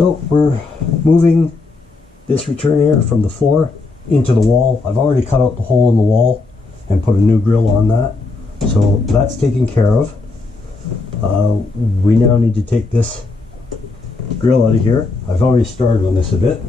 So we're moving this return air from the floor into the wall. I've already cut out the hole in the wall and put a new grill on that. So that's taken care of. We now need to take this grill out of here. I've already started on this a bit.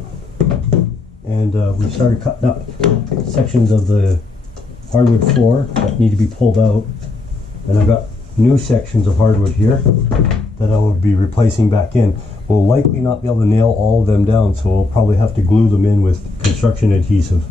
And we started cutting up sections of the hardwood floor that need to be pulled out. And I've got new sections of hardwood here that I will be replacing back in. We'll likely not be able to nail all of them down, so we'll probably have to glue them in with construction adhesive.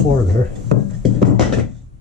Floor there.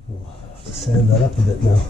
We'll have to sand that up a bit now.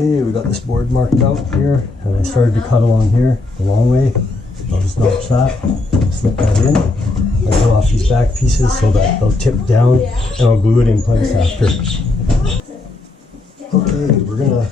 Okay, we got this board marked out here, and I started to cut along here the long way. I'll just notch that, slip that in, and pull off these back pieces so that they'll tip down, and I'll glue it in place after. Okay, we're gonna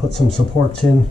put some supports in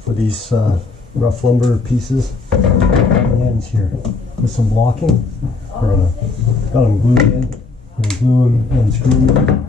for these rough lumber pieces on the ends here with some blocking. We're gonna got them glued in, we're gonna glue them and screw them.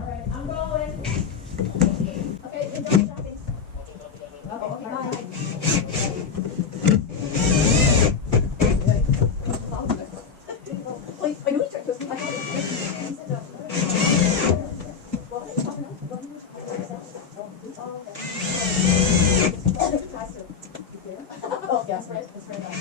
Oh, yeah, spread it out.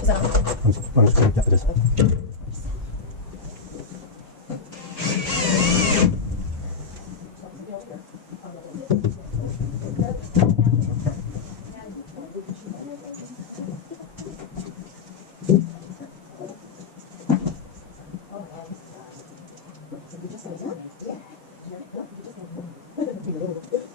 Is that on? I'm just going to tap this.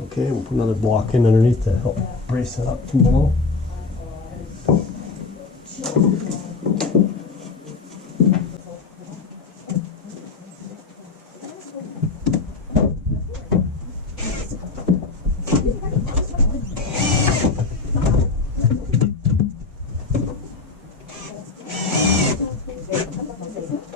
Okay, we'll put another block in underneath to help brace it up from below.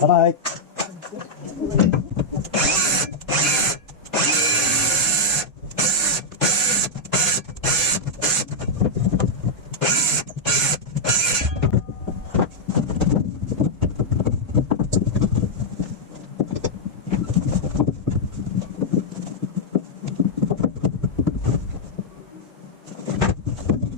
Bye-bye.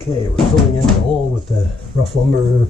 Okay, we're filling in the hole with the rough lumber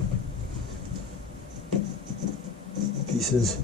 pieces.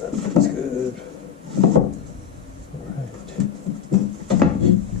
That's good.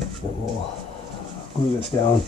And we'll glue this down.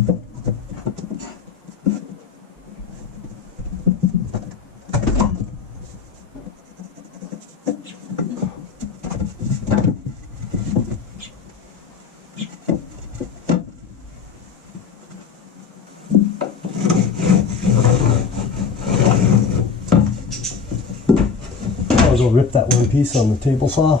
go rip that one piece on the table saw.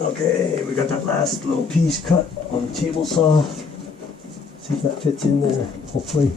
Okay, we got that last little piece cut on the table saw. See if that fits in there, hopefully.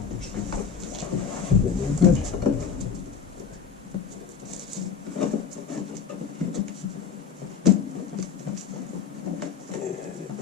Good.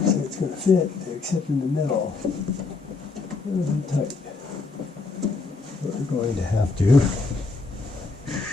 So it's going to fit, except in the middle. A little bit tight. We're going to have to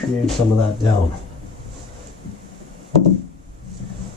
shave some of that down.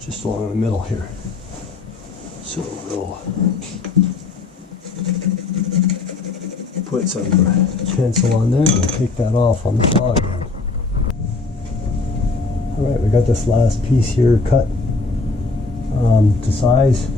Just along the middle here. So we'll put some pencil on there and we'll take that off on the saw again. Alright, we got this last piece here cut to size.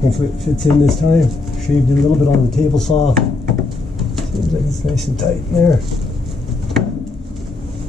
Hopefully it fits in this time. Shaved it a little bit on the table saw. Seems like it's nice and tight in there.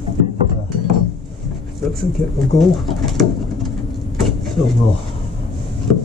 And, looks like it will go. So we'll put a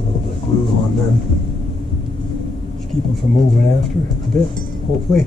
little bit of glue on them. Just keep them from moving after a bit, hopefully.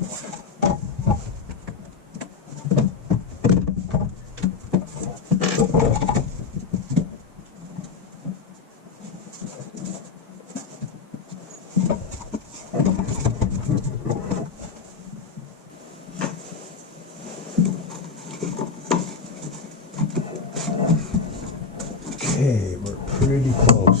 Okay, we're pretty close.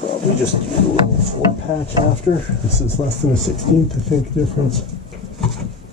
Probably just use a little 4-patch after. This is less than a 16th, I think, difference.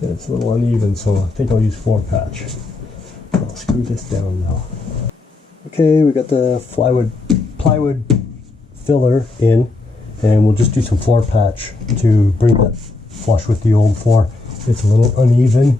And it's a little uneven, so I think I'll use 4-patch. I'll screw this down now. Okay, we got the plywood filler in, and we'll just do some floor patch to bring that flush with the old floor. It's a little uneven.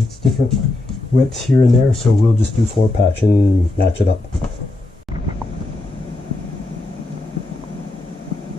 It's different widths here and there, so we'll just do floor patch and match it up.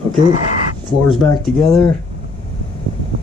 Okay, floor's back together.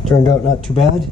Turned out not too bad.